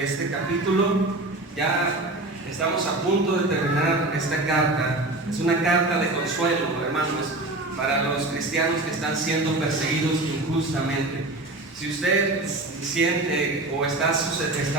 Este capítulo, ya estamos a punto de terminar esta carta. Es una carta de consuelo, hermanos, para los cristianos que están siendo perseguidos injustamente. Si usted siente o está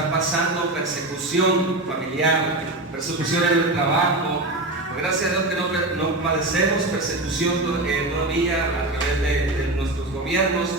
pasando persecución familiar, persecución en el trabajo, pues gracias a Dios que no padecemos persecución todavía a través de nuestros gobiernos,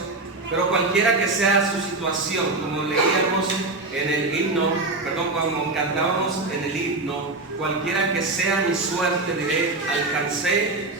pero cualquiera que sea su situación, como leíamos en el himno, como cantábamos en el himno, cualquiera que sea mi suerte, diré, alcancé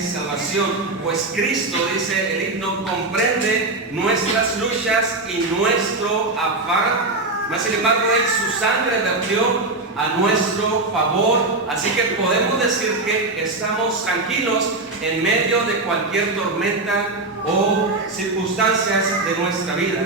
salvación, pues Cristo, dice el himno, comprende nuestras luchas y nuestro afán, mas sin embargo Él su sangre vertió a nuestro favor, así que podemos decir que estamos tranquilos en medio de cualquier tormenta o circunstancias de nuestra vida.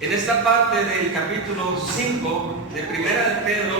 En esta parte del capítulo 5 de Primera de Pedro,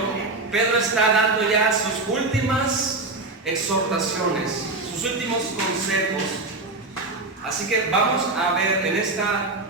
Pedro está dando ya sus últimas exhortaciones, sus últimos consejos. Así que vamos a ver en esta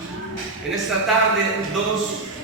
tarde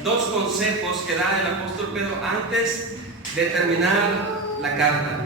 dos consejos que da el apóstol Pedro antes de terminar la carta.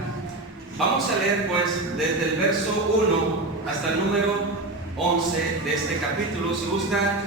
Vamos a leer pues desde el verso 1 hasta el número 11 de este capítulo. Si gusta,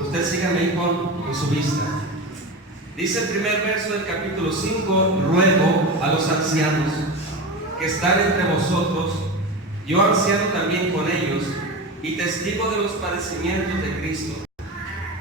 usted sígame con su vista. Dice el primer verso del capítulo 5: ruego a los ancianos que están entre vosotros, yo anciano también con ellos, y testigo de los padecimientos de Cristo,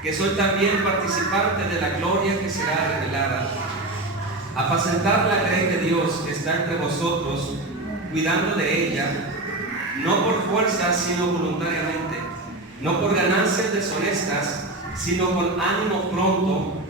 que soy también participante de la gloria que será revelada. Apacentar la grey de Dios que está entre vosotros, cuidando de ella, no por fuerza, sino voluntariamente, no por ganancias deshonestas, sino con ánimo pronto,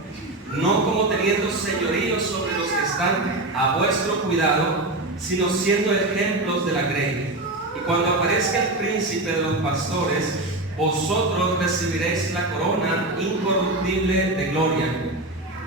no como teniendo señorío sobre los que están a vuestro cuidado, sino siendo ejemplos de la grey. Y cuando aparezca el príncipe de los pastores, vosotros recibiréis la corona incorruptible de gloria.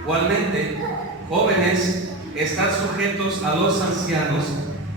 Igualmente, jóvenes, estad sujetos a los ancianos,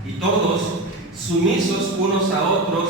y todos sumisos unos a otros,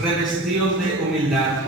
revestidos de humildad.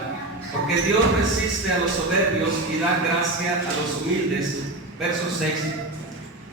Porque Dios resiste a los soberbios y da gracia a los humildes. Verso 6.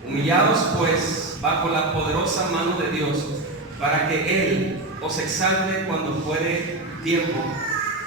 Humillaos pues bajo la poderosa mano de Dios, para que Él os exalte cuando fuere tiempo,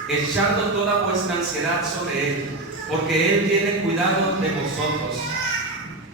echando toda vuestra ansiedad sobre Él, porque Él tiene cuidado de vosotros.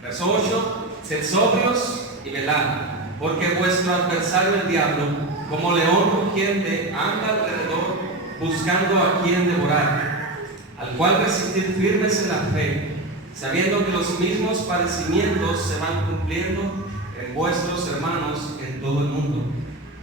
Verso 8. Sed sobrios y velad, porque vuestro adversario el diablo, como león rugiente, anda alrededor, buscando a quien devorar, al cual resistir firmes en la fe, sabiendo que los mismos padecimientos se van cumpliendo en vuestros hermanos en todo el mundo.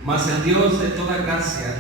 Mas el Dios de toda gracia,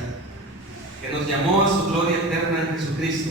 que nos llamó a su gloria eterna en Jesucristo,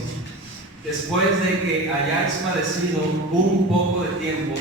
después de que hayáis padecido un poco de tiempo,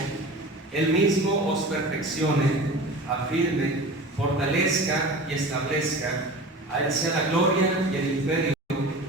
Él mismo os perfeccione, afirme, fortalezca y establezca. A Él sea la gloria y el imperio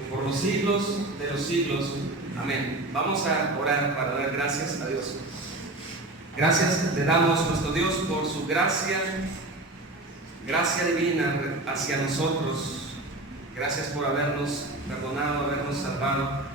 por los siglos de los siglos. Amén. Vamos a orar para dar gracias a Dios. Gracias le damos a nuestro Dios por su gracia divina hacia nosotros. Gracias por habernos perdonado, habernos salvado.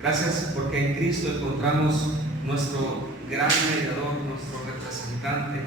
Gracias porque en Cristo encontramos nuestro gran mediador, nuestro representante.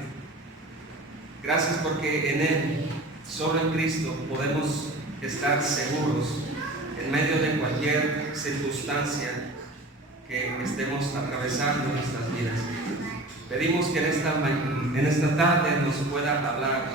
Gracias porque en Él, solo en Cristo, podemos estar seguros en medio de cualquier circunstancia que estemos atravesando en nuestras vidas. Pedimos que en esta tarde nos pueda hablar,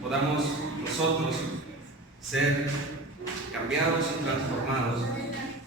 podamos nosotros ser cambiados y transformados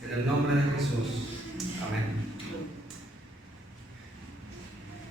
en el nombre de Jesús. Amén.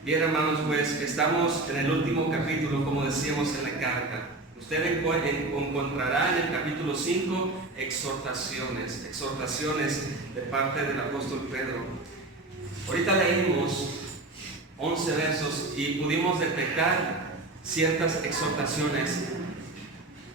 Bien, hermanos, pues estamos en el último capítulo, como decíamos en la carta. Usted encontrará en el capítulo 5 exhortaciones de parte del apóstol Pedro. Ahorita leímos 11 versos y pudimos detectar ciertas exhortaciones.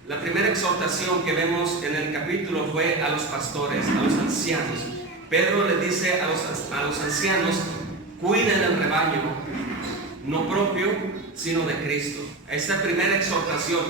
La primera exhortación que vemos en el capítulo fue a los pastores, a los ancianos. Pedro le dice a los ancianos: cuiden el rebaño, no propio, sino de Cristo. Esta primera exhortación: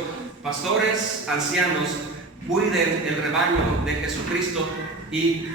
pastores, ancianos, cuiden el rebaño de Jesucristo. Y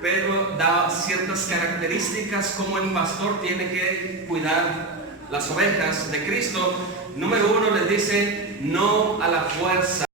Pedro da ciertas características como el pastor tiene que cuidar las ovejas de Cristo. Número 1 les dice, no a la fuerza.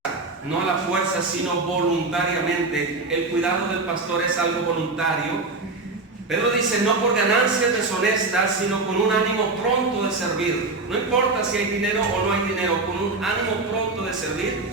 No a la fuerza, sino voluntariamente. El cuidado del pastor es algo voluntario. Pedro dice, no por ganancias deshonestas, sino con un ánimo pronto de servir. No importa si hay dinero o no hay dinero, con un ánimo pronto de servir.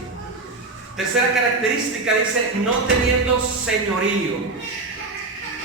Tercera característica dice, no teniendo señorío.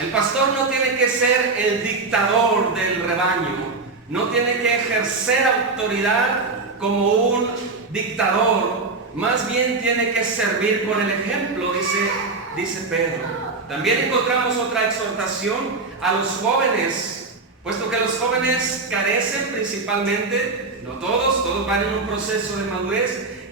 El pastor no tiene que ser el dictador del rebaño. No tiene que ejercer autoridad como un dictador. Más bien tiene que servir con el ejemplo, dice Pedro. También encontramos otra exhortación a los jóvenes, puesto que los jóvenes carecen principalmente, no todos van en un proceso de madurez,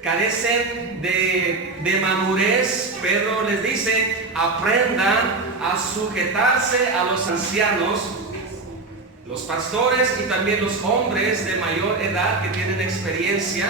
carecen de madurez. Pedro les dice, aprendan a sujetarse a los ancianos, los pastores y también los hombres de mayor edad que tienen experiencia.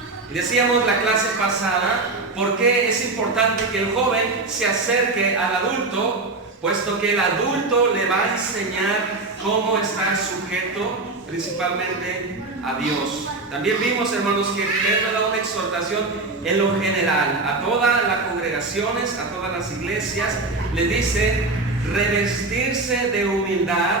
Y decíamos la clase pasada, ¿por qué es importante que el joven se acerque al adulto? Puesto que el adulto le va a enseñar cómo estar sujeto principalmente a Dios. También vimos, hermanos, que Pedro da una exhortación en lo general a todas las congregaciones, a todas las iglesias. Le dice revestirse de humildad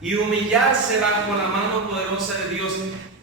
y humillarse bajo la mano poderosa de Dios.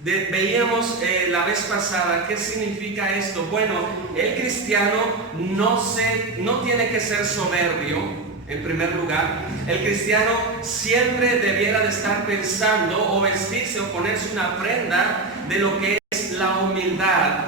Veíamos la vez pasada qué significa esto. Bueno, el cristiano no tiene que ser soberbio. En primer lugar, el cristiano siempre debiera de estar pensando o vestirse o ponerse una prenda de lo que es la humildad.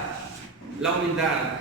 La humildad.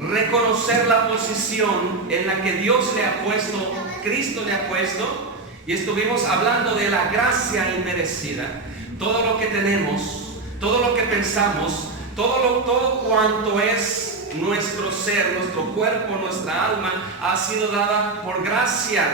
Reconocer la posición en la que Dios le ha puesto, Cristo le ha puesto. Y estuvimos hablando de la gracia inmerecida. Todo lo que tenemos, todo lo que pensamos, todo cuanto es nuestro ser, nuestro cuerpo, nuestra alma, ha sido dada por gracia.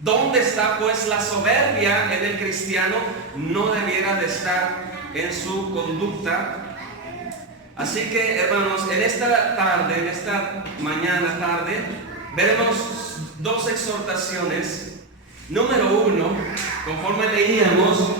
¿Dónde está pues la soberbia en el cristiano? No debiera de estar en su conducta. Así que, hermanos, en esta mañana tarde, veremos dos exhortaciones. Número 1, conforme leíamos,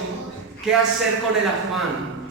¿qué hacer con el afán?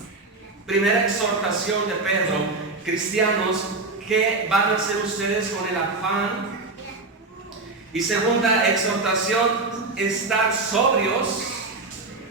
Primera exhortación de Pedro. Cristianos, ¿qué van a hacer ustedes con el afán? Y segunda exhortación, estar sobrios,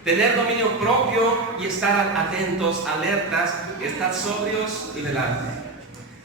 tener dominio propio y estar atentos, alertas, estar sobrios y velados.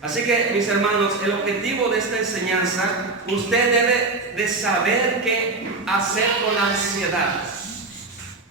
Así que, mis hermanos, el objetivo de esta enseñanza, usted debe de saber qué hacer con la ansiedad.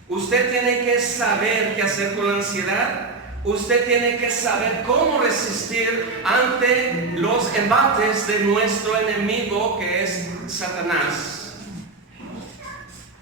Usted tiene que saber qué hacer con la ansiedad. Usted tiene que saber cómo resistir ante los embates de nuestro enemigo, que es Satanás.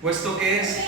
Puesto que es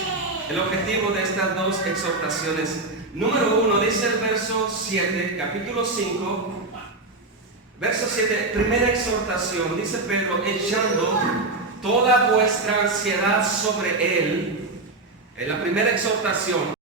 el objetivo de estas dos exhortaciones. Número 1, dice el verso 7, capítulo 5, verso 7, primera exhortación, dice Pedro, echando toda vuestra ansiedad sobre Él. En la primera exhortación,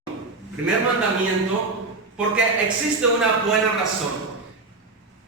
primer mandamiento, porque existe una buena razón.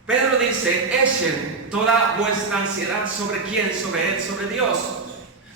Pedro dice, echen toda vuestra ansiedad sobre ¿quién? Sobre Él, sobre Dios.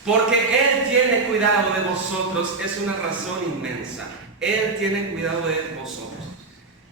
Porque Él tiene cuidado de vosotros. Es una razón inmensa. Él tiene cuidado de vosotros.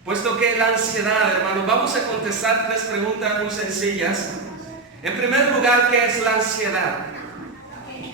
Puesto que la ansiedad, hermanos, vamos a contestar 3 preguntas muy sencillas. En primer lugar, ¿qué es la ansiedad?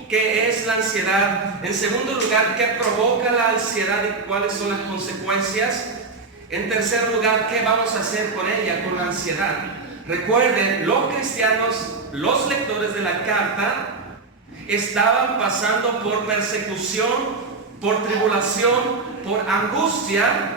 ¿Qué es la ansiedad? En segundo lugar, ¿qué provoca la ansiedad y cuáles son las consecuencias? En tercer lugar, ¿qué vamos a hacer con ella, con la ansiedad? Recuerden, los cristianos, los lectores de la carta, estaban pasando por persecución, por tribulación, por angustia.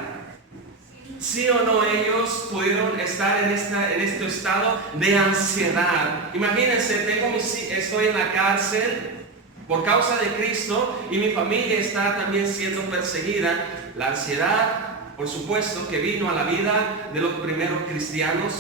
¿Sí o no ellos pudieron estar en este estado de ansiedad? Imagínense, estoy en la cárcel por causa de Cristo y mi familia está también siendo perseguida. La ansiedad, por supuesto, que vino a la vida de los primeros cristianos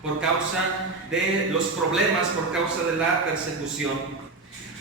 por causa de los problemas, por causa de la persecución.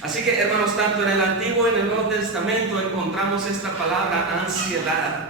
Así que, hermanos, tanto en el Antiguo y en el Nuevo Testamento encontramos esta palabra ansiedad.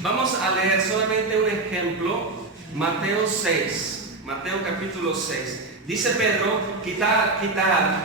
Vamos a leer solamente un ejemplo, Mateo 6, Mateo capítulo 6. Dice Pedro, quitar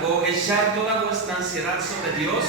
o echar toda vuestra ansiedad sobre Dios,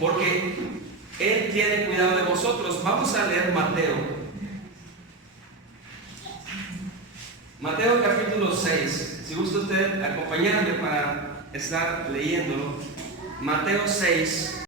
porque Él tiene cuidado de vosotros. Vamos a leer Mateo. Mateo capítulo 6. Si gusta usted acompañarme para estar leyéndolo. Mateo 6,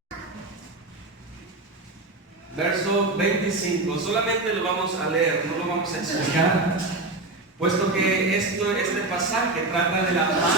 verso 25. Solamente lo vamos a leer, no lo vamos a explicar, puesto que este pasaje trata de la paz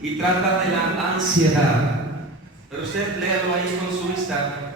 y trata de la ansiedad. Pero usted léalo ahí con su vista.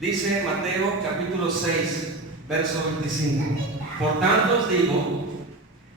Dice Mateo capítulo 6, verso 25. Por tanto os digo,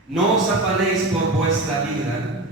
no os afanéis por vuestra vida,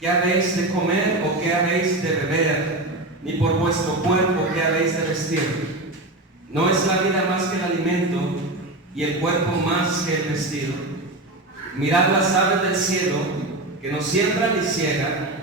qué habéis de comer o qué habéis de beber, ni por vuestro cuerpo qué habéis de vestir. ¿No es la vida más que el alimento y el cuerpo más que el vestido? Mirad las aves del cielo, que no siembran ni ciegan,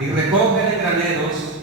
ni recogen en graneros,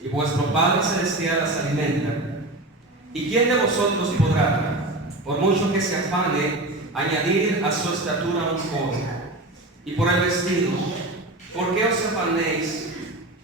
y vuestro Padre Celestial las alimenta. ¿Y quién de vosotros podrá, por mucho que se afane, añadir a su estatura un codo? Y por el vestido, ¿por qué os afanéis?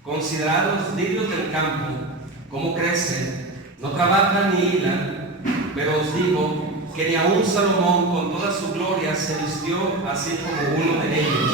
Considerad los lirios del campo, cómo crecen, no trabajan ni hilan, pero os digo que ni aun Salomón con toda su gloria se vistió así como uno de ellos.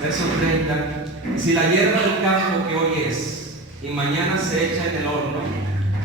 Verso 30. Si la hierba del campo que hoy es y mañana se echa en el horno,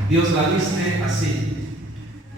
Dios la viste así,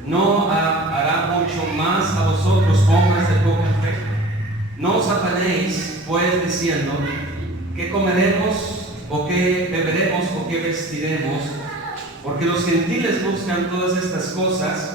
¿no hará mucho más a vosotros, hombres de poca fe? No os afanéis, pues, diciendo, ¿qué comeremos, o qué beberemos, o qué vestiremos? Porque los gentiles buscan todas estas cosas,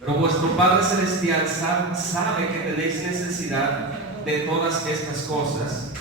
pero vuestro Padre Celestial sabe que tenéis necesidad de todas estas cosas.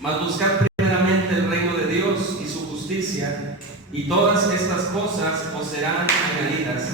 Mas buscad primeramente el reino de Dios y su justicia, y todas estas cosas os serán añadidas.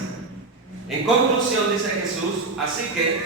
En conclusión, dice Jesús, así que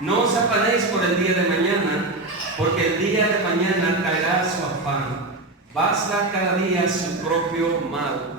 no os afanéis por el día de mañana, porque el día de mañana traerá su afán. Basta cada día su propio mal.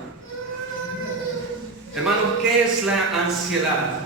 Hermanos, ¿qué es la ansiedad?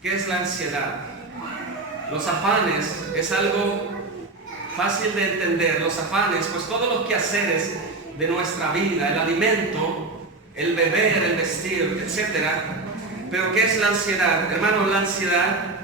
¿Qué es la ansiedad? Los afanes es algo fácil de entender. Los afanes, pues todos los quehaceres de nuestra vida, el alimento, el beber, el vestir, etc. Pero ¿qué es la ansiedad? Hermanos, la ansiedad,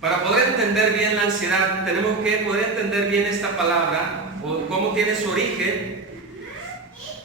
para poder entender bien la ansiedad, tenemos que poder entender bien esta palabra, o cómo tiene su origen.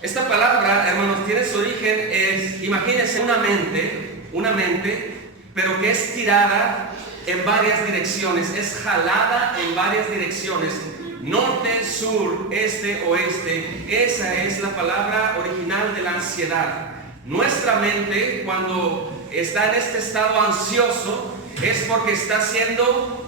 Esta palabra, hermanos, tiene su origen, imagínense una mente, pero que es tirada en varias direcciones, es jalada en varias direcciones, norte, sur, este, oeste. Esa es la palabra original de la ansiedad. Nuestra mente, cuando está en este estado ansioso, es porque está siendo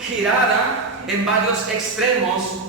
girada en varios extremos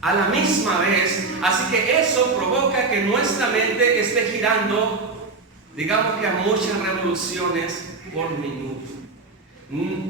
a la misma vez. Así que eso provoca que nuestra mente esté girando, digamos que a muchas revoluciones por minuto.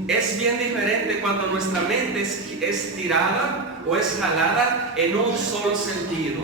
Es bien diferente cuando nuestra mente es tirada o es jalada en un solo sentido.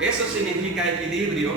Eso significa equilibrio.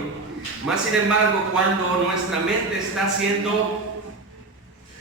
Más sin embargo, cuando nuestra mente está siendo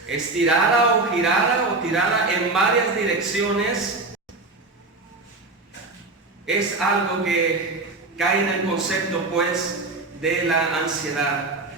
estirada o girada o tirada en varias direcciones, es algo que cae en el concepto, pues, de la ansiedad.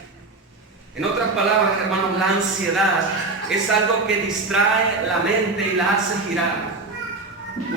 En otras palabras, hermanos, la ansiedad es algo que distrae la mente y la hace girar.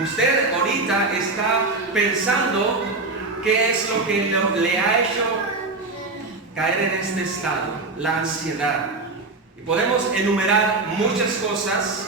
Usted ahorita está pensando qué es lo que le ha hecho caer en este estado, la ansiedad. Y podemos enumerar muchas cosas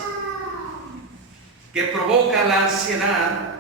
que provoca la ansiedad.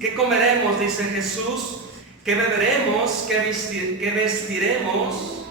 ¿Qué comeremos?, dice Jesús. ¿Qué beberemos? ¿Qué vestiremos?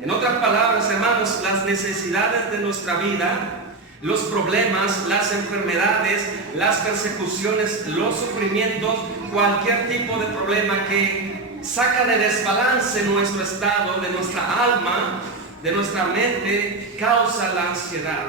En otras palabras, hermanos, las necesidades de nuestra vida, los problemas, las enfermedades, las persecuciones, los sufrimientos, cualquier tipo de problema que saca de desbalance nuestro estado, de nuestra alma, de nuestra mente, causa la ansiedad.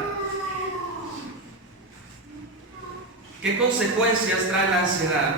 ¿Qué consecuencias trae la ansiedad?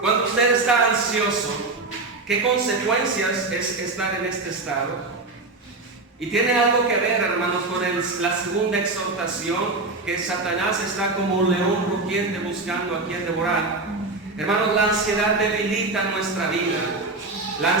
Cuando usted está ansioso, ¿qué consecuencias es estar en este estado? Y tiene algo que ver, hermanos, con la segunda exhortación, que Satanás está como un león rugiente buscando a quien devorar. Hermanos, la ansiedad debilita nuestra vida. La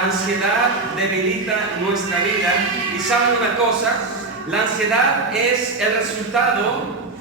ansiedad debilita nuestra vida. Y saben una cosa, la ansiedad es el resultado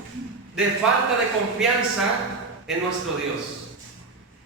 de falta de confianza en nuestro Dios.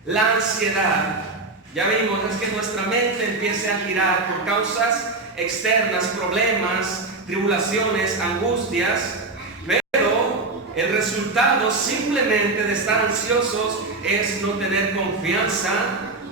La ansiedad, ya vimos, es que nuestra mente empiece a girar por causas externas, problemas, tribulaciones, angustias, pero el resultado simplemente de estar ansiosos es no tener confianza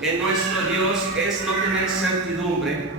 en nuestro Dios, es no tener certidumbre.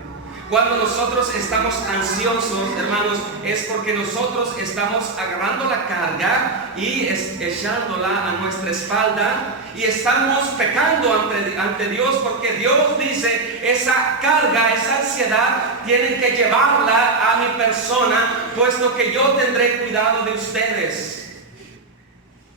Cuando nosotros estamos ansiosos, hermanos, es porque nosotros estamos agarrando la carga y echándola a nuestra espalda y estamos pecando ante Dios, porque Dios dice, esa carga, esa ansiedad, tienen que llevarla a mi persona, puesto que yo tendré cuidado de ustedes.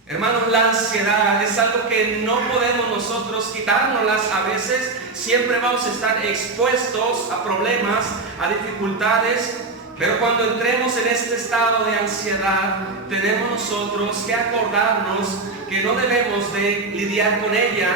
Hermanos, la ansiedad es algo que no podemos nosotros quitárnoslas a veces. Siempre vamos a estar expuestos a problemas, a dificultades. Pero cuando entremos en este estado de ansiedad, tenemos nosotros que acordarnos que no debemos de lidiar con ella.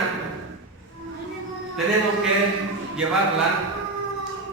Tenemos que llevarla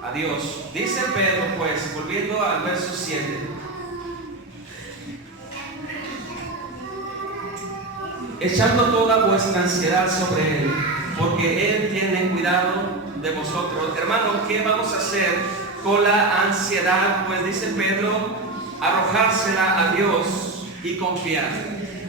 a Dios. Dice Pedro, pues, volviendo al verso 7. Echando toda vuestra ansiedad sobre Él, porque Él tiene cuidado de vosotros. Hermanos, ¿qué vamos a hacer con la ansiedad? Pues dice Pedro, arrojársela a Dios y confiar.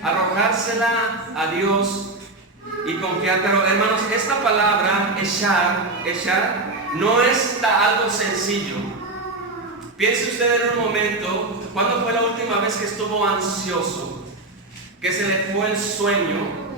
Arrojársela a Dios y confiar. Pero hermanos, esta palabra, echar, no es algo sencillo. Piense usted en un momento, ¿cuándo fue la última vez que estuvo ansioso? Que se le fue el sueño.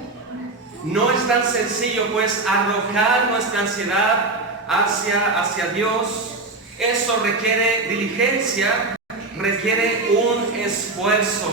No es tan sencillo, pues, arrojar nuestra ansiedad hacia Dios. Eso requiere diligencia, requiere un esfuerzo.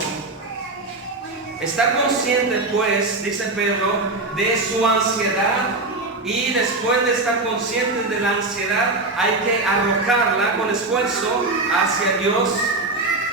Estar consciente, pues, dice Pedro, de su ansiedad, y después de estar conscientes de la ansiedad, hay que arrojarla con esfuerzo hacia Dios,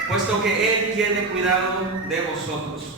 puesto que Él tiene cuidado de vosotros.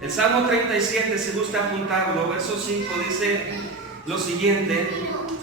El Salmo 37, si gusta apuntarlo, verso 5, dice lo siguiente: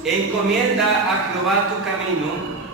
encomienda a Jehová tu camino,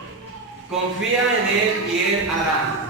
confía en Él y Él hará.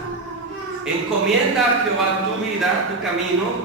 Encomienda a Jehová tu vida, tu camino,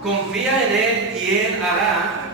confía en Él y Él hará.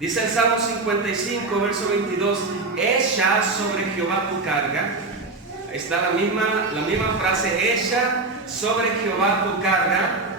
Dice el Salmo 55, verso 22, echa sobre Jehová tu carga. Ahí está la misma frase, echa sobre Jehová tu carga.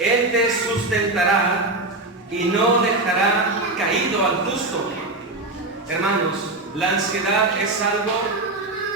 Él te sustentará y no dejará caído al justo. Hermanos, la ansiedad es algo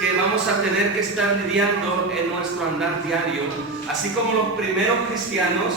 que vamos a tener que estar lidiando en nuestro andar diario. Así como los primeros cristianos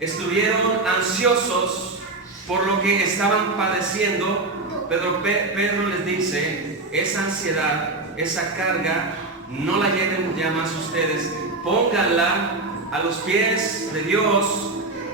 estuvieron ansiosos por lo que estaban padeciendo, Pedro les dice, esa ansiedad, esa carga, no la lleven ya más ustedes, pónganla a los pies de Dios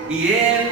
y Él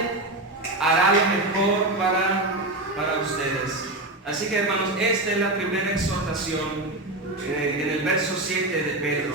hará lo mejor para ustedes. Así que, hermanos, esta es la primera exhortación en el verso 7 de Pedro,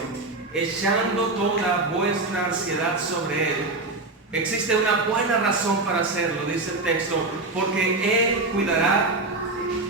echando toda vuestra ansiedad sobre Él. Existe una buena razón para hacerlo, dice el texto, porque Él cuidará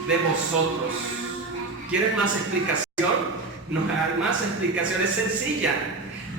de vosotros. ¿Quieren más explicación? No hay más explicación, es sencilla.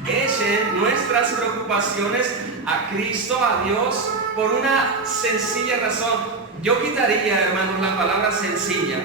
Echen nuestras preocupaciones a Cristo, a Dios, por una sencilla razón. Yo quitaría, hermanos, la palabra sencilla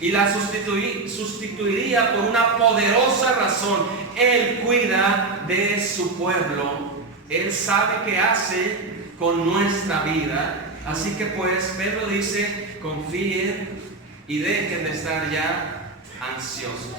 y la sustituiría por una poderosa razón. Él cuida de su pueblo. Él sabe qué hace con nuestra vida. Así que pues Pedro dice, confíen y dejen de estar ya ansiosos.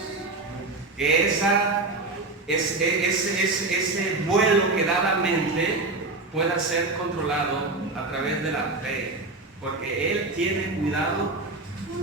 Que ese vuelo que da la mente pueda ser controlado a través de la fe, porque Él tiene cuidado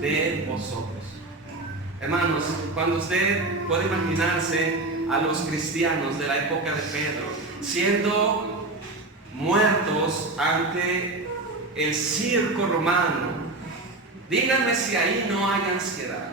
de vosotros. Hermanos, cuando usted puede imaginarse a los cristianos de la época de Pedro siendo muertos ante el circo romano, díganme si ahí no hay ansiedad.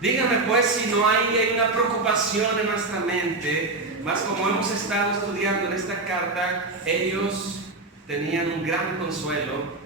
Dígame pues si no hay una preocupación en nuestra mente, más como hemos estado estudiando en esta carta, ellos tenían un gran consuelo,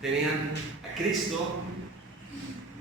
tenían a Cristo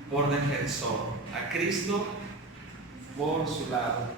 por defensor, a Cristo por su lado.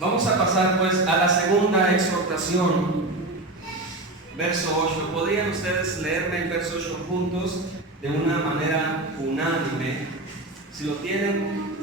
Vamos a pasar pues a la segunda exhortación, verso 8. ¿Podrían ustedes leerme el verso 8 juntos de una manera unánime? Si lo tienen,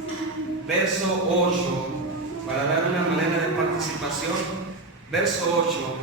verso 8, para dar una manera de participación. Verso 8,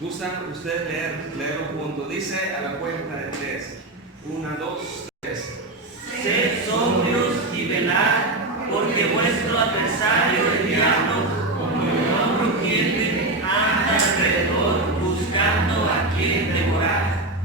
¿gustan ustedes leerlo juntos? Dice a la cuenta de 3. 1, 2, 3. Sed sobrios y velad, porque vuestro adversario el diablo, como león rugiente, anda alrededor buscando a quien devorar.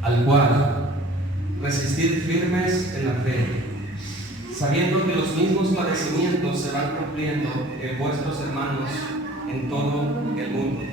Al cual resistid firmes en la fe, sabiendo que los mismos padecimientos se van cumpliendo en vuestros hermanos en todo el mundo.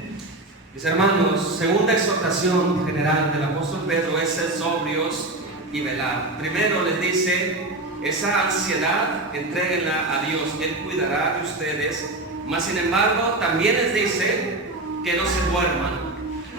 Mis hermanos, segunda exhortación general del apóstol Pedro es ser sobrios y velar. Primero les dice, esa ansiedad, entréguenla a Dios, Él cuidará de ustedes. Mas sin embargo, también les dice que no se duerman.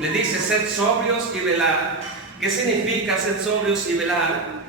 Les dice, sed sobrios y velar. ¿Qué significa ser sobrios y velar?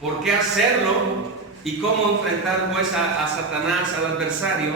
¿Por qué hacerlo? ¿Y cómo enfrentar pues a Satanás, al adversario?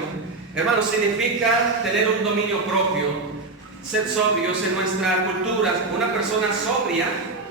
Hermanos, significa tener un dominio propio. Ser sobrios en nuestra cultura. Una persona sobria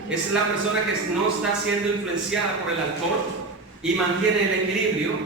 es la persona que no está siendo influenciada por el alcohol y mantiene el equilibrio.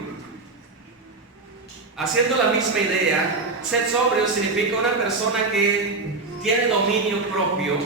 Haciendo la misma idea, ser sobrio significa una persona que tiene dominio propio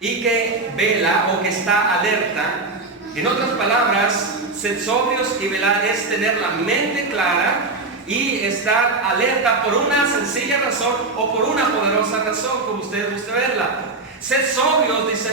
y que vela o que está alerta. En otras palabras, ser sobrios y velar es tener la mente clara y estar alerta por una sencilla razón o por una poderosa razón, como usted guste verla. Ser sobrios, dice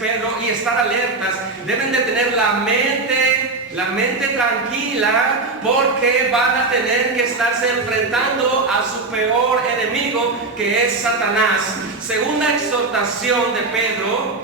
Pedro, y estar alertas. Deben de tener la mente tranquila, porque van a tener que estarse enfrentando a su peor enemigo, que es Satanás. Segunda exhortación de Pedro,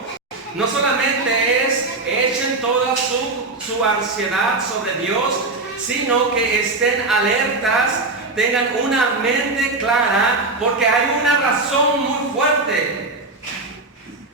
no solamente es echen toda su ansiedad sobre Dios, sino que estén alertas, tengan una mente clara, porque hay una razón muy fuerte.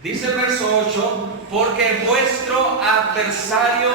Dice el verso 8, porque vuestro adversario,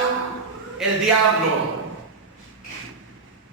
el diablo,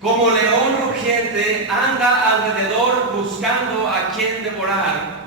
como león rugiente, anda alrededor buscando a quien devorar.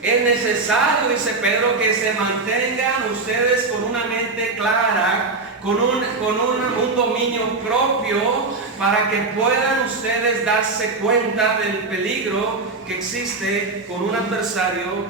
Es necesario, dice Pedro, que se mantengan ustedes con una mente clara, con un dominio propio, para que puedan ustedes darse cuenta del peligro que existe con un adversario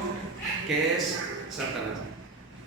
que es Satanás.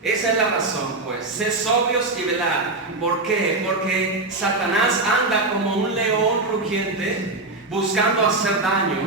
Esa es la razón, pues, ser sobrios y velar. ¿Por qué? Porque Satanás anda como un león rugiente buscando hacer daño,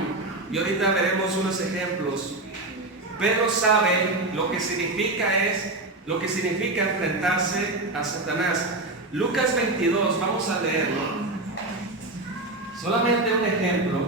y ahorita veremos unos ejemplos. Pedro sabe lo que significa enfrentarse a Satanás. Lucas 22, vamos a leerlo. Solamente un ejemplo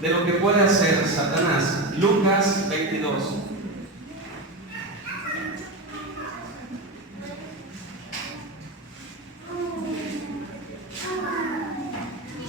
de lo que puede hacer Satanás. Lucas 22.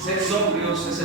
Ser sobrios es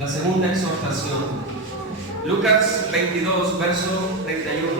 la segunda exhortación. Lucas 22, verso 31.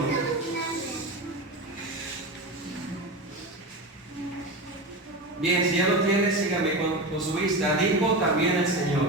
Bien, si ya lo tiene, sígame con su vista. Dijo también el Señor: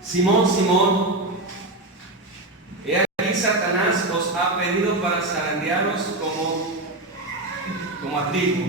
Simón, Simón, he aquí Satanás os ha pedido para zarandearos como a trigo.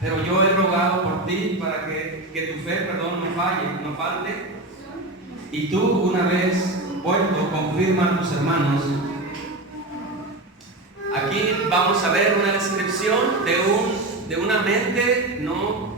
Pero yo he rogado por ti para que tu fe, no falte. Y tú, una vez vuelto, confirma a tus hermanos. Aquí vamos a ver una descripción de una mente no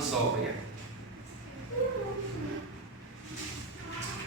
sobria.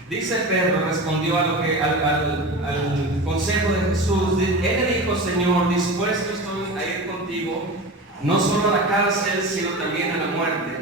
Dice Pedro, respondió al consejo de Jesús. Él le dijo: Señor, dispuesto estoy a ir contigo, no solo a la cárcel, sino también a la muerte.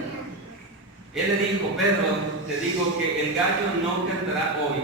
Él le dijo: Pedro, te digo que el gallo no cantará hoy,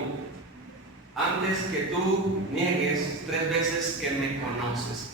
antes que tú niegues 3 veces que me conoces.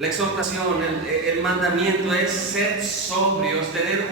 La exhortación, el mandamiento es ser sobrios, tener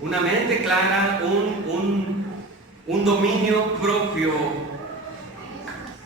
una mente clara, un dominio propio.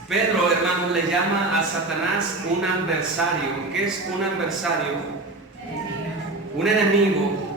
Pedro, hermano, le llama a Satanás un adversario. ¿Qué es un adversario? Un enemigo.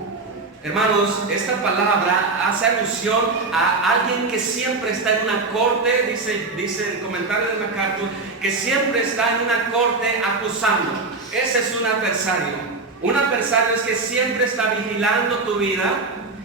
Hermanos, esta palabra hace alusión a alguien que siempre está en una corte, dice el comentario de MacArthur, que siempre está en una corte acusando. Ese es un adversario. Un adversario es que siempre está vigilando tu vida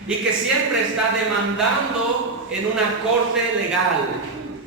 y que siempre está demandando en una corte legal.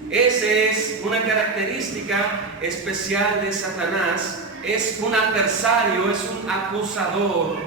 Esa es una característica especial de Satanás. Es un adversario, es un acusador.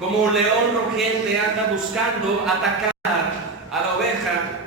Como un león rugiente anda buscando atacar a la oveja.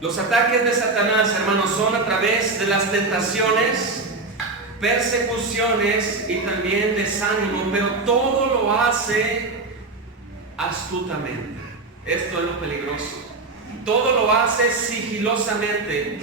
Los ataques de Satanás, hermanos, son a través de las tentaciones, persecuciones y también desánimo, pero todo lo hace astutamente. Esto es lo peligroso. Todo lo hace sigilosamente.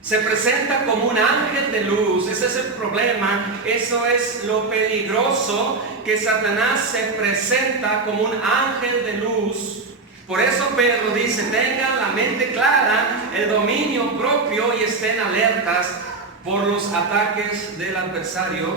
Se presenta como un ángel de luz. Ese es el problema. Eso es lo peligroso, que Satanás se presenta como un ángel de luz. Por eso Pedro dice: tengan la mente clara, el dominio propio y estén alertas por los ataques del adversario,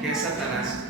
que es Satanás.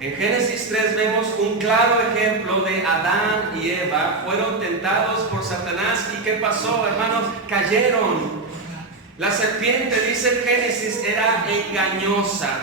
En Génesis 3 vemos un claro ejemplo de Adán y Eva. Fueron tentados por Satanás. ¿Y qué pasó, hermanos? Cayeron. La serpiente, dice en Génesis, era engañosa,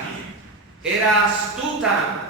era astuta.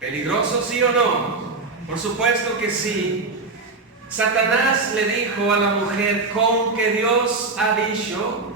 ¿Peligroso, sí o no? Por supuesto que sí. Satanás le dijo a la mujer: con que Dios ha dicho.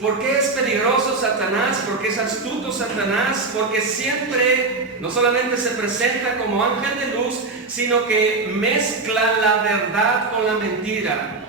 ¿Por qué es peligroso Satanás? ¿Por qué es astuto Satanás? Porque siempre, no solamente se presenta como ángel de luz, sino que mezcla la verdad con la mentira.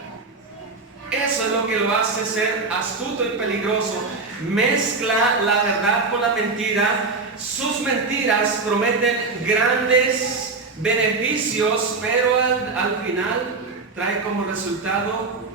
Eso es lo que lo hace ser astuto y peligroso. Mezcla la verdad con la mentira. Sus mentiras prometen grandes beneficios, pero al final trae como resultado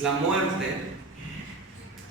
la muerte.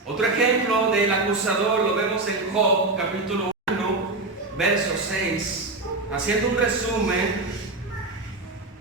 Otro ejemplo del acusador lo vemos en Job, capítulo 1, verso 6. Haciendo un resumen,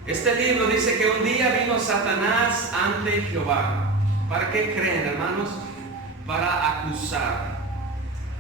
este libro dice que un día vino Satanás ante Jehová. ¿Para qué creen, hermanos? Para acusar.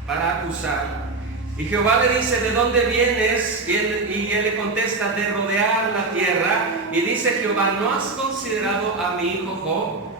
Para acusar. Y Jehová le dice: ¿de dónde vienes? Y él le contesta: de rodear la tierra. Y dice Jehová: ¿no has considerado a mi hijo Job?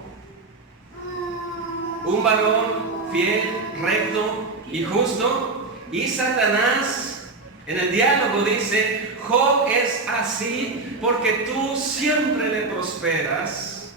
Un varón fiel, recto y justo. Y Satanás en el diálogo dice: Job es así porque tú siempre le prosperas.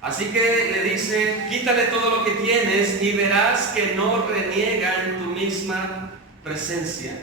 Así que le dice: quítale todo lo que tienes y verás que no reniega en tu misma presencia.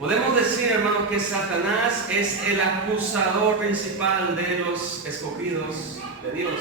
Podemos decir, hermano, que Satanás es el acusador principal de los escogidos de Dios.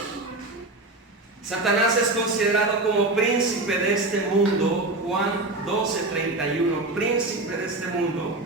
Satanás es considerado como príncipe de este mundo. Juan 12:31, príncipe de este mundo.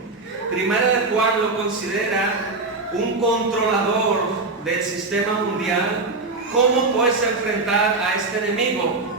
Primera de Juan lo considera un controlador del sistema mundial. ¿Cómo puedes enfrentar a este enemigo?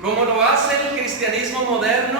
¿Cómo lo hace el cristianismo moderno?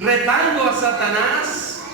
Retando a Satanás,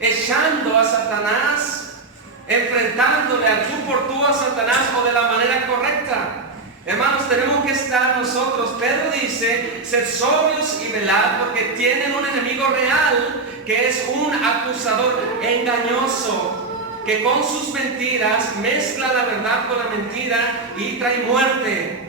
echando a Satanás, enfrentándole a tú por tú a Satanás, o de la manera correcta. Hermanos, tenemos que estar nosotros. Pedro dice: sed sobrios y velad, porque tienen un enemigo real, que es un acusador engañoso, que con sus mentiras mezcla la verdad con la mentira y trae muerte.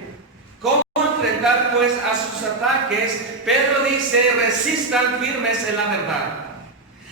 ¿Cómo enfrentar pues a sus ataques? Pedro dice: resistan firmes en la verdad,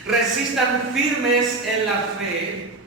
resistan firmes en la fe.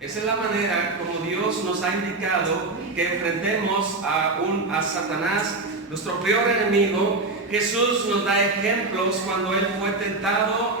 Esa es la manera como Dios nos ha indicado que enfrentemos a Satanás, nuestro peor enemigo. Jesús nos da ejemplos cuando Él fue tentado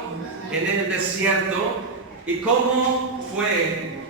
en el desierto y cómo fue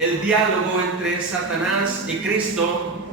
el diálogo entre Satanás y Cristo.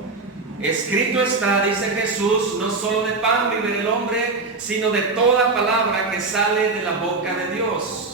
Escrito está, dice Jesús: no solo de pan vive el hombre, sino de toda palabra que sale de la boca de Dios.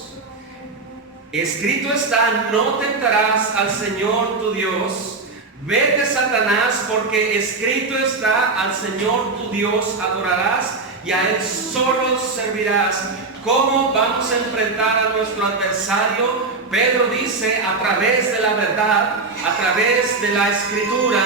Escrito está: no tentarás al Señor tu Dios. Vete, Satanás, porque escrito está: al Señor tu Dios adorarás y a Él solo servirás. ¿Cómo vamos a enfrentar a nuestro adversario? Pedro dice: a través de la verdad, a través de la Escritura.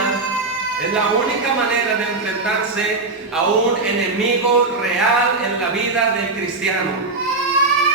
Es la única manera de enfrentarse a un enemigo real en la vida del cristiano.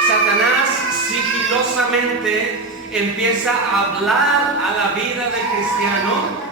Satanás sigilosamente empieza a hablar a la vida del cristiano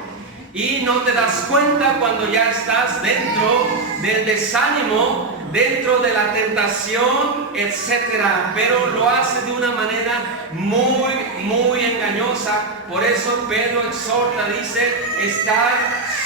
y no te das cuenta cuando ya estás dentro del desánimo, dentro de la tentación, etcétera. Pero lo hace de una manera muy engañosa. Por eso Pedro exhorta, dice: estar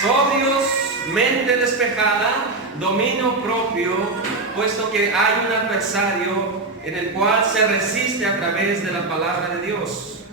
sobrios, mente despejada, dominio propio, puesto que hay un adversario en el cual se resiste a través de la palabra de Dios.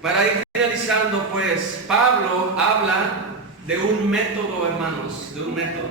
Para ir finalizando, pues, Pablo habla de un método, hermanos, de un método.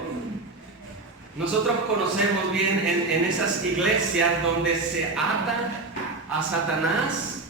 Nosotros conocemos bien en esas iglesias donde se ata a Satanás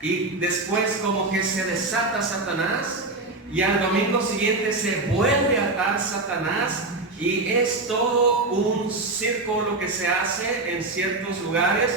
y después como que se desata Satanás y al domingo siguiente se vuelve a atar Satanás, y es todo un círculo que se hace en ciertos lugares.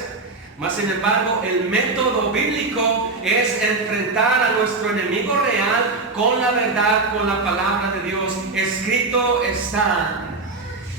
Mas sin embargo, el método bíblico es enfrentar a nuestro enemigo real con la verdad, con la palabra de Dios. Escrito está.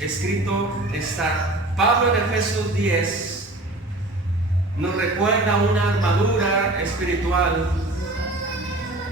Escrito está. Pablo en Efesios 10 nos recuerda una armadura espiritual.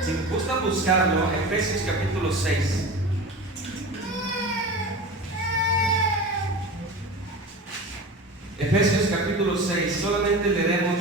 Si me gusta buscarlo, Efesios capítulo 6. Efesios capítulo 6, solamente leeremos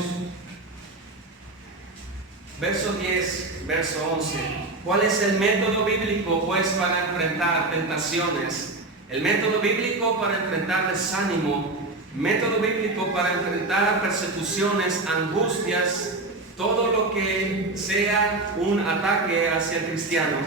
verso 10, verso 11. ¿Cuál es el método bíblico, pues, para enfrentar tentaciones? El método bíblico para enfrentar desánimo, método bíblico para enfrentar persecuciones, angustias, todo lo que sea un ataque hacia el cristiano.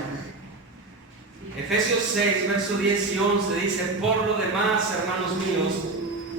Efesios 6, verso 10 y 11 dice: por lo demás, hermanos míos,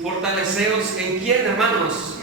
fortaleceos ¿en quién, hermanos?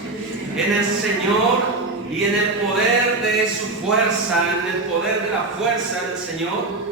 En el Señor y en el poder de su fuerza, en el poder de la fuerza del Señor.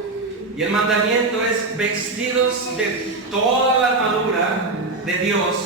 Y el mandamiento es: vestidos de toda la armadura de Dios,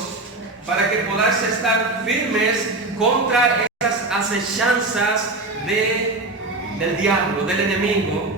para que podáis estar firmes contra esas acechanzas del diablo, del enemigo.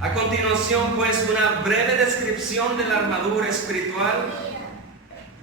A continuación, pues, una breve descripción de la armadura espiritual.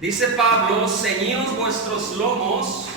Dice Pablo: ceñíos vuestros lomos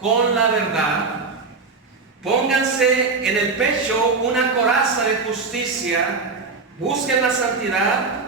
con la verdad, pónganse en el pecho una coraza de justicia, busquen la santidad,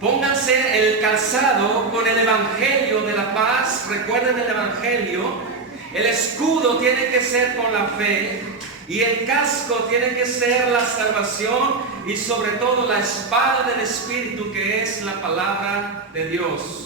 pónganse el calzado con el evangelio de la paz. Recuerden el evangelio. El escudo tiene que ser con la fe, y el casco tiene que ser la salvación, y sobre todo la espada del Espíritu, que es la palabra de Dios.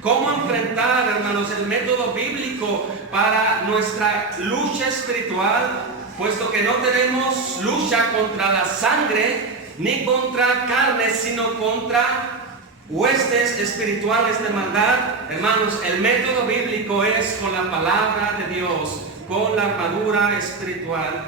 ¿Cómo enfrentar, hermanos, el método bíblico para nuestra lucha espiritual? Puesto que no tenemos lucha contra la sangre ni contra carne, sino contra huestes espirituales de maldad. Hermanos, el método bíblico es con la palabra de Dios, con la armadura espiritual,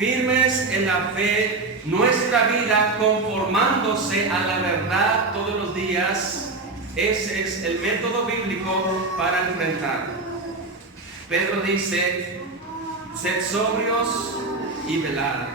firmes en la fe, nuestra vida conformándose a la verdad todos los días. Ese es el método bíblico para enfrentar. Pedro dice: sed sobrios y velad.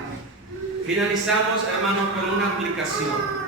Finalizamos, hermanos, con una aplicación.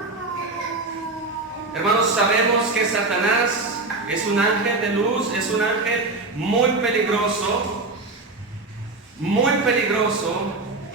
Hermanos, sabemos que Satanás es un ángel de luz, es un ángel muy peligroso,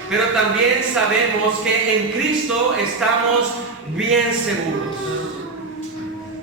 pero también sabemos que en Cristo estamos bien seguros.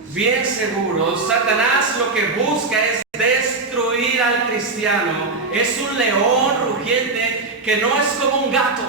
Bien seguros. Satanás lo que busca es destruir al cristiano. Es un león rugiente que no es como un gato.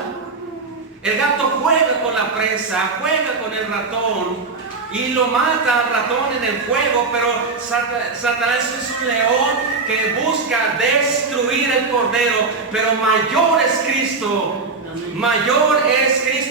El gato juega con la presa, juega con el ratón y lo mata al ratón en el juego, pero Satanás es un león que busca destruir el cordero. Pero mayor es Cristo,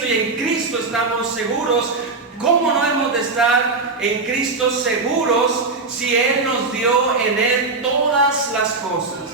y en Cristo estamos seguros. ¿Cómo no hemos de estar en Cristo seguros si Él nos dio en Él todas las cosas?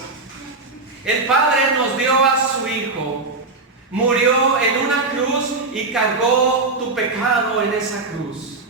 El Padre nos dio a su Hijo. Murió en una cruz y cargó tu pecado en esa cruz.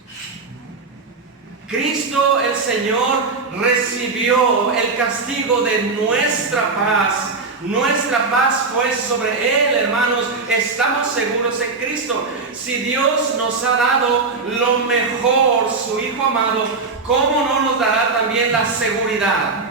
Cristo el Señor recibió el castigo de nuestra paz. Nuestra paz fue sobre Él, hermanos. Estamos seguros en Cristo. Si Dios nos ha dado lo mejor, su Hijo amado, ¿cómo no nos dará también la seguridad?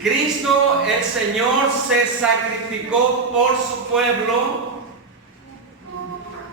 Cristo el Señor se sacrificó por su pueblo.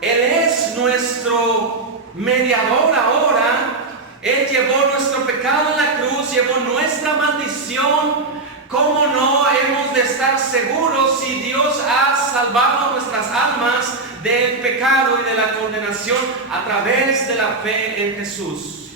Él es nuestro mediador ahora. Él llevó nuestro pecado en la cruz, llevó nuestra maldición. ¿Cómo no hemos de estar seguros si Dios ha salvado nuestras almas del pecado y de la condenación a través de la fe en Jesús?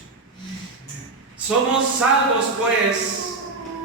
Somos salvos pues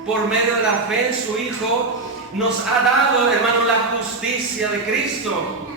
por medio de la fe en su Hijo. Nos ha dado, hermano, la justicia de Cristo.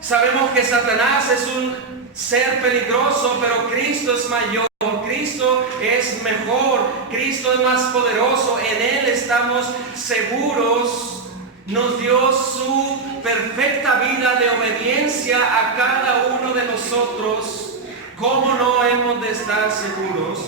Sabemos que Satanás es un ser peligroso, pero Cristo es mayor. Cristo es mejor, Cristo es más poderoso, en Él estamos seguros. Nos dio su perfecta vida de obediencia a cada uno de nosotros. ¿Cómo no hemos de estar seguros?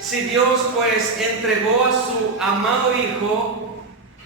Si Dios pues entregó a su amado Hijo,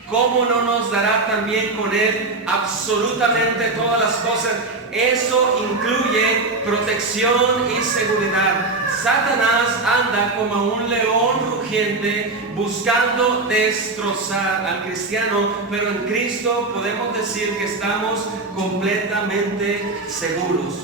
¿cómo no nos dará también con Él absolutamente todas las cosas? Eso incluye protección y seguridad. Satanás anda como un león rugiente buscando destrozar al cristiano, pero en Cristo podemos decir que estamos completamente seguros.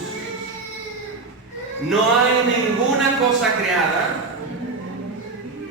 No hay ninguna cosa creada,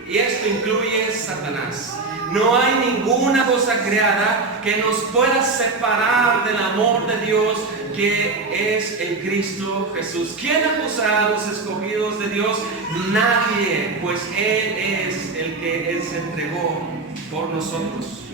y esto incluye Satanás. No hay ninguna cosa creada que nos pueda separar del amor de Dios que es en Cristo Jesús. ¿Quién acusará a los escogidos de Dios? Nadie, pues Él es el que Él se entregó por nosotros.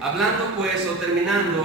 Hablando pues, o terminando,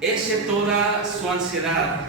eche toda su ansiedad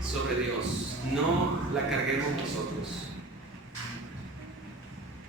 sobre Dios. No la carguemos nosotros.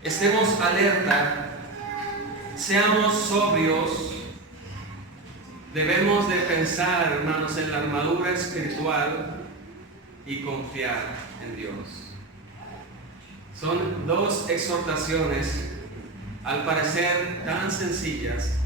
Estemos alerta, seamos sobrios. Debemos de pensar, hermanos, en la armadura espiritual y confiar en Dios. Son dos exhortaciones, al parecer tan sencillas,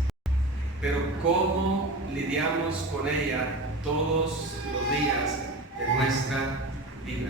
pero cómo lidiamos con ella todos los días de nuestra vida.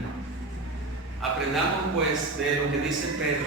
Aprendamos pues de lo que dice Pedro: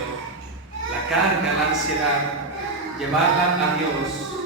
la carga, la ansiedad, llevarla a Dios,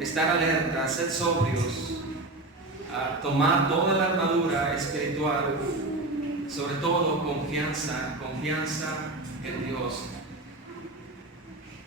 estar alerta, ser sobrios, a tomar toda la armadura espiritual, sobre todo confianza en Dios.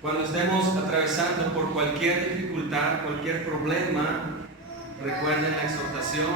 Cuando estemos atravesando por cualquier dificultad, cualquier problema, recuerden la exhortación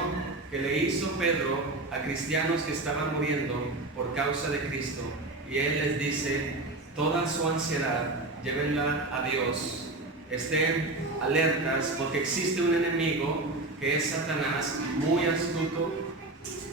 que le hizo Pedro a cristianos que estaban muriendo por causa de Cristo, y él les dice: toda su ansiedad, llévenla a Dios, estén alertas, porque existe un enemigo que es Satanás, muy astuto,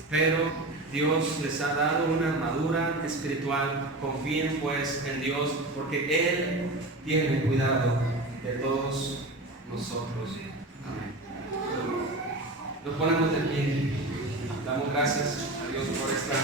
pero Dios les ha dado una armadura espiritual. Confíen pues en Dios, porque Él tiene cuidado de todos nosotros. Amén. Nos ponemos de pie, damos gracias a Dios por esta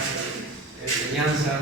enseñanza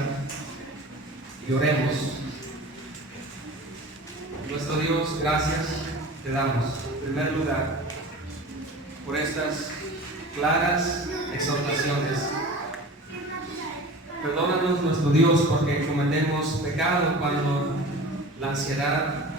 y oremos. Nuestro Dios, gracias te damos, en primer lugar, por estas claras exhortaciones. Perdónanos, nuestro Dios, porque cometemos pecado cuando la ansiedad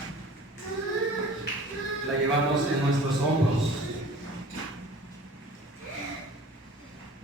la llevamos en nuestros hombros.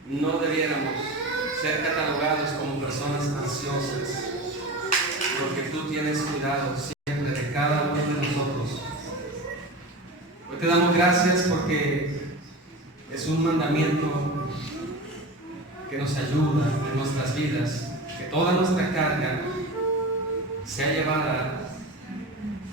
No debiéramos ser catalogados como personas ansiosas, porque tú tienes cuidado siempre de cada uno de nosotros. Hoy te damos gracias porque es un mandamiento que nos ayuda en nuestras vidas, que toda nuestra carga sea llevada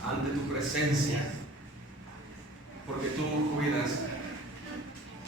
ante tu presencia, porque tú cuidas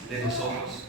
de nosotros.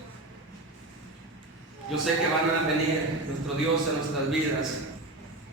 Yo sé que van a venir, nuestro Dios, en nuestras vidas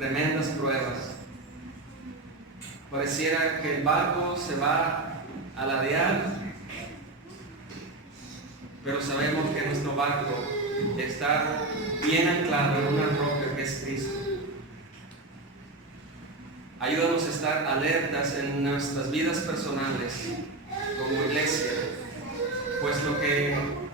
tremendas pruebas. Pareciera que el barco se va a ladear, pero sabemos que nuestro barco está bien anclado en una roca que es Cristo. Ayúdanos a estar alertas en nuestras vidas personales como iglesia, puesto que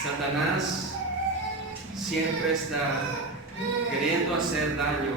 Satanás siempre está queriendo hacer daño.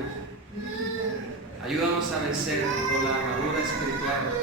Ayúdanos a vencer con la armadura espiritual,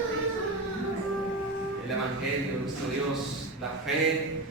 el Evangelio, nuestro Dios, la fe,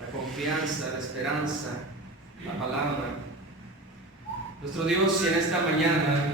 la confianza, la esperanza, la palabra. Nuestro Dios, si en esta mañana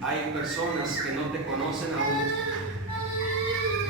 hay personas que no te conocen aún,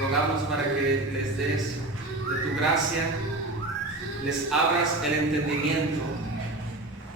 rogamos para que les des de tu gracia, les abras el entendimiento,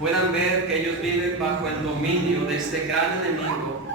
puedan ver que ellos viven bajo el dominio de este gran enemigo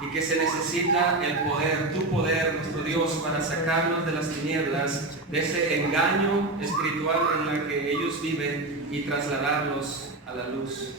y que se necesita el poder, tu poder, nuestro Dios, para sacarlos de las tinieblas, de ese engaño espiritual en el que ellos viven y trasladarlos a la luz.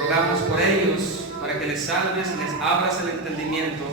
Rogamos por ellos para que les salves, les abras el entendimiento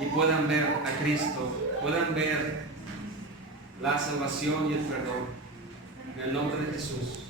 y puedan ver a Cristo, puedan ver la salvación y el perdón. En el nombre de Jesús.